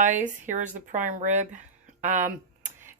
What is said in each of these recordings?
Guys, here is the prime rib.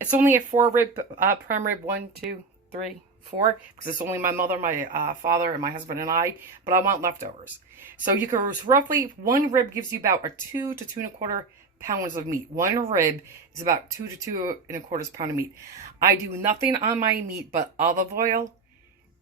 It's only a 4-rib prime rib, 1, 2, 3, 4, because it's only my mother, my father, and my husband and I, but I want leftovers. So you can roughly, 1 rib gives you about a 2 to 2 1/4 pounds of meat. 1 rib is about 2 to 2 1/4 pounds of meat. I do nothing on my meat but olive oil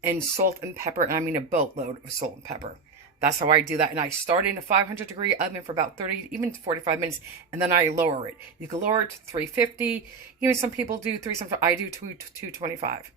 and salt and pepper, and I mean a boatload of salt and pepper. That's how I do that. And I start in a 500-degree oven for about 30, even 45 minutes, and then I lower it. You can lower it to 350. You know, some people do 375. I do 225.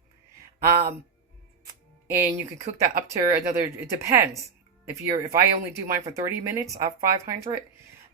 And you can cook that up to another, it depends. If I only do mine for 30 minutes at 500,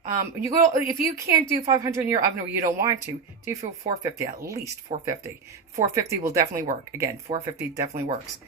if you can't do 500 in your oven or you don't want to, do for 450, at least 450. 450 will definitely work. Again, 450 definitely works.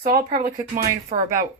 So I'll probably cook mine for about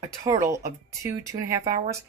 a total of 2.5 hours.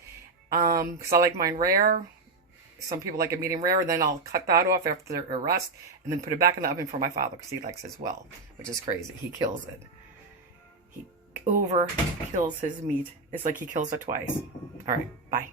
Because I like mine rare. Some people like it medium rare. Then I'll cut that off after it rusts and then put it back in the oven for my father because he likes it as well, which is crazy. He kills it. He over kills his meat. It's like he kills it twice. All right, bye.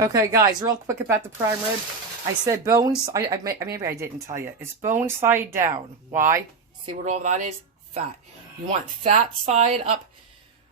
Okay, guys, real quick about the prime rib. I said bones. Maybe I didn't tell you. It's bone side down. Why? See what all that is? Fat. You want fat side up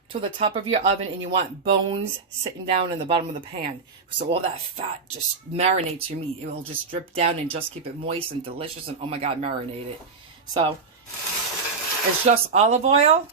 to the top of your oven, and you want bones sitting down in the bottom of the pan. So all that fat just marinates your meat. It will just drip down and just keep it moist and delicious, and oh my God, marinate it. So it's just olive oil,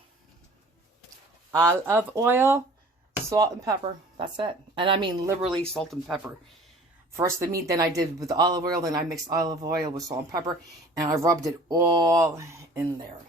salt and pepper. That's it. And I mean literally salt and pepper. First the meat, then I did with the olive oil, then I mixed olive oil with salt and pepper, and I rubbed it all in there.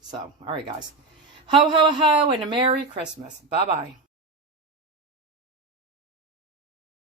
So, all right, guys. Ho, ho, ho, and a Merry Christmas. Bye-bye.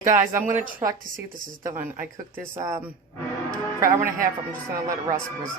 Guys, I'm going to check to see if this is done. I cooked this for an hour and a half. I'm just going to let it rest because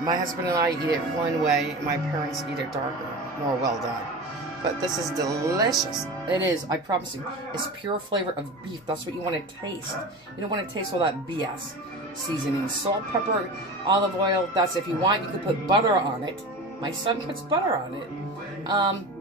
my husband and I eat it one way, and my parents eat it darker, more well done. But this is delicious. It is, I promise you. It's pure flavor of beef. That's what you want to taste. You don't want to taste all that BS. Seasoning, salt, pepper, olive oil. That's if you want. You can put butter on it. My son puts butter on it.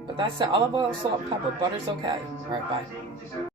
But that's it. Olive oil, salt, pepper. Butter's okay. All right, bye.